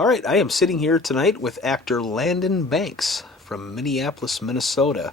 All right, I am sitting here tonight with actor Landyn Banx from Minneapolis, Minnesota.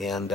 And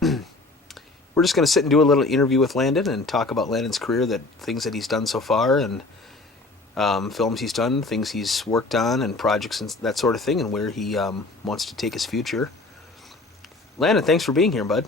we're just going to sit and do a little interview with Landyn and talk about Landyn's career, things that he's done so far, and films he's done, things he's worked on, and projects and that sort of thing, and where he wants to take his future. Landyn, thanks for being here, bud.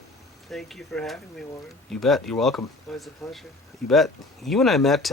Thank you for having me, Warren. You bet. You're welcome. Always a pleasure. You bet. You and I met.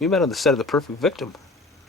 We met on the set of The Perfect Victim.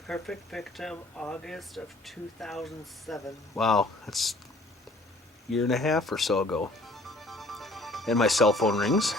Perfect Victim, August of 2007. Wow, that's a year and a half or so ago. And my cell phone rings.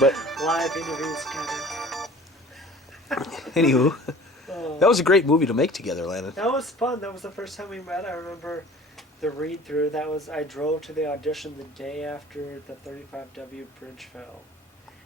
But Live interviews, anywho, Oh, that was a great movie to make together, Landyn. that was fun. That was the first time we met. I remember the read through. I drove to the audition the day after the 35W bridge fell.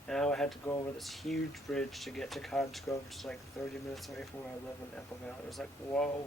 And I had to go over this huge bridge to get to Cottage Grove, which is like 30 minutes away from where I live in Apple Valley. I was like, whoa,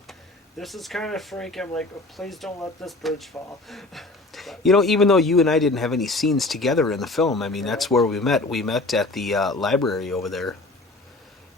this is kind of freaky. I'm like, oh, please don't let this bridge fall. But, You know, even though you and I didn't have any scenes together in the film, I mean, that's where we met. We met at the library over there.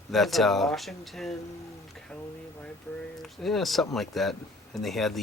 That Washington County Library or something? Yeah, something like that. And they had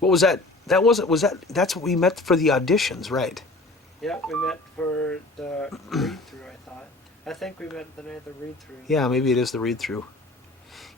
what was that? That's what we met for the auditions, right? Yeah, we met for the read-through, I thought. I think we met the night of the read-through. Yeah, maybe it is the read-through.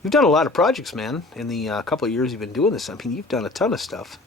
You've done a lot of projects, man, in the couple of years you've been doing this. I mean, you've done a ton of stuff.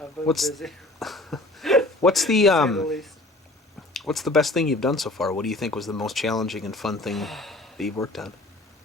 I've been What's- busy, What's the to say the least. what's the best thing you've done so far? What do you think was the most challenging and fun thing that you've worked on?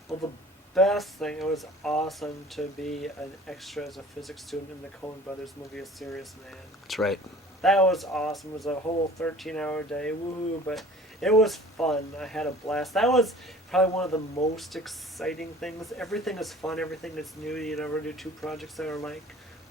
Well, the best thing, it was awesome to be an extra as a physics student in the Coen Brothers movie, A Serious Man. That's right. That was awesome. It was a whole 13-hour day, woohoo, but it was fun. I had a blast. That was probably one of the most exciting things. Everything is fun. Everything is new. You never do two projects that are like,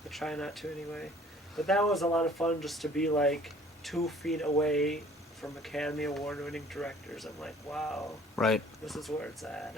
I try not to anyway. But that was a lot of fun just to be like 2 feet away from Academy Award-winning directors. I'm like, wow, Right. this is where it's at.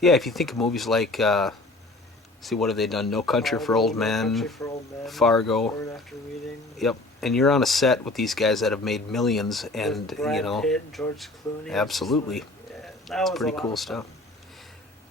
Yeah, if you think of movies like, see, what have they done? No Country for Old No Men, Country for Old Men, Fargo. Burn After Reading. Yep. And you're on a set with these guys that have made millions, and With Brad you know, Pitt and George Clooney. absolutely. Yeah, that was pretty a lot cool of fun. stuff.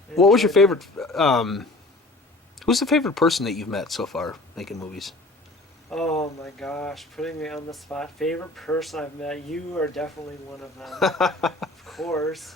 I What was your enjoyed favorite? Who's the favorite person that you've met so far making movies? that. Oh my gosh, putting me on the spot. Favorite person I've met? You are definitely one of them. Of course.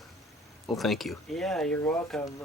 Well, thank you. Yeah, you're welcome.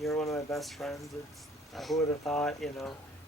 You're one of my best friends. Who would have thought,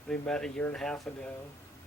we met a year and a half ago.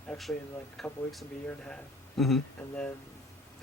Actually, in like a couple weeks, it'll be a year and a half. Hmm. And then...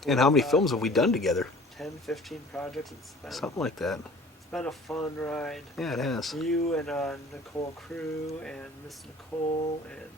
And how many films have we done together? 10, 15 projects. Something like that. It's been a fun ride. Yeah, it has. You and Nicole Crew and Miss Nicole, and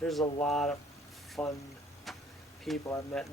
there's a lot of fun people. I've met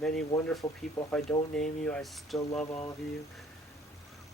many wonderful people. If I don't name you, I still love all of you.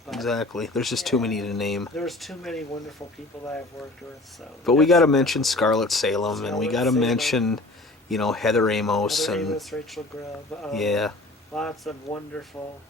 But Exactly. There's just too yeah. many to name. There's too many wonderful people that I've worked with. So. But we that's- got to mention Scarlett Salem, and we Scarlett got to Salem. mention, Heather Amos, Heather and Amos, Rachel Grubb. yeah, Lots of wonderful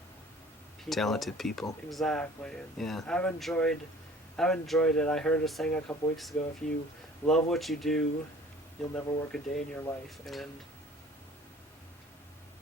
people. talented people. Exactly. And Yeah. I've enjoyed it. I heard a saying a couple weeks ago, if you love what you do, you'll never work a day in your life. And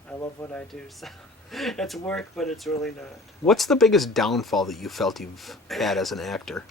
I love what I do, so it's work, but it's really not. What's the biggest downfall that you felt you've had as an actor?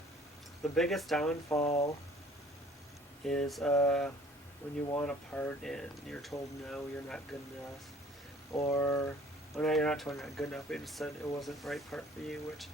The biggest downfall is when you want a part and you're told no, you're not good enough. Or, well, no, you're not told you're not good enough, they just said it wasn't the right part for you, which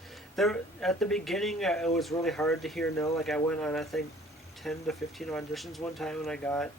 at the beginning, it was really hard to hear no. Like, I went on, I think, 10 to 15 auditions one time, and I got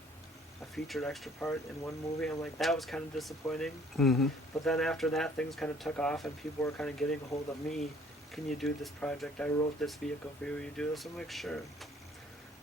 a featured extra part in one movie. I'm like, that was kind of disappointing. Mm-hmm. But then after that, things kind of took off, and people were kind of getting a hold of me. Can you do this project? I wrote this vehicle for you. Will you do this? I'm like, sure.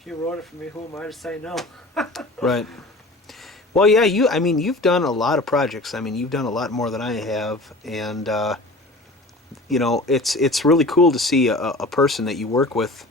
If you wrote it for me, who am I to say no? Right. Well, yeah, you've done a lot of projects. I mean, you've done a lot more than I have, and it's really cool to see a person that you work with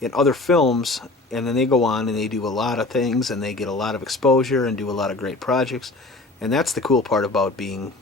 in other films, and then they go on and they do a lot of things, and they get a lot of exposure and do a lot of great projects, and that's the cool part about being,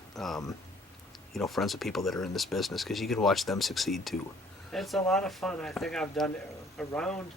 friends with people that are in this business, because you can watch them succeed too. It's a lot of fun. I think I've done around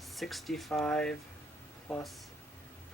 65 plus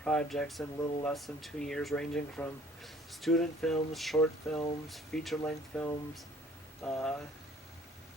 projects in a little less than 2 years, ranging from student films, short films, feature-length films,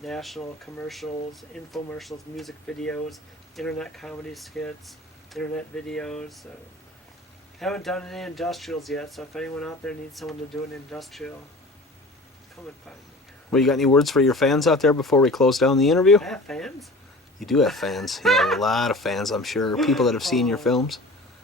national commercials, infomercials, music videos, internet comedy skits, internet videos. So haven't done any industrials yet, so if anyone out there needs someone to do an industrial, come and find me. Well, you got any words for your fans out there before we close down the interview? I have fans? You do have fans. You have a lot of fans, I'm sure. People that have seen your films.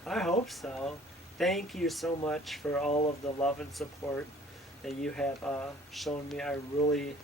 I hope so. Thank you so much for all of the love and support that you have shown me. I really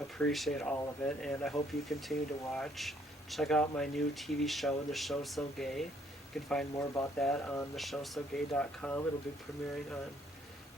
appreciate all of it, and I hope you continue to watch. Check out my new TV show, The Show So Gay. You can find more about that on theshowsogay.com. It'll be premiering on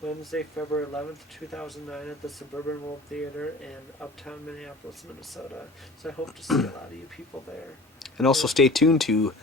Wednesday, February 11th, 2009 at the Suburban World Theater in Uptown Minneapolis, Minnesota. So I hope to see a lot of you people there. And also stay tuned to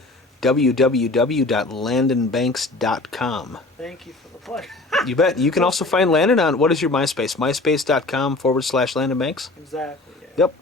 www.landynbanx.com. Thank you for the plug. You bet. You can also find Landyn on, what is your MySpace? MySpace.com/Landyn Banx? Exactly. Yeah. Yep.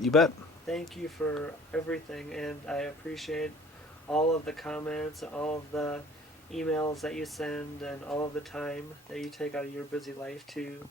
You bet. Thank you for everything, and I appreciate all of the comments, all of the emails that you send, and all of the time that you take out of your busy life to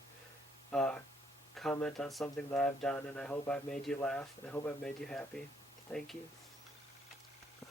comment on something that I've done, and I hope I've made you laugh, and I hope I've made you happy. Thank you.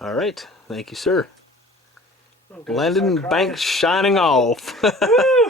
All right. Thank you, sir. I'm gonna Landyn start crying. Banx shining off. Woo!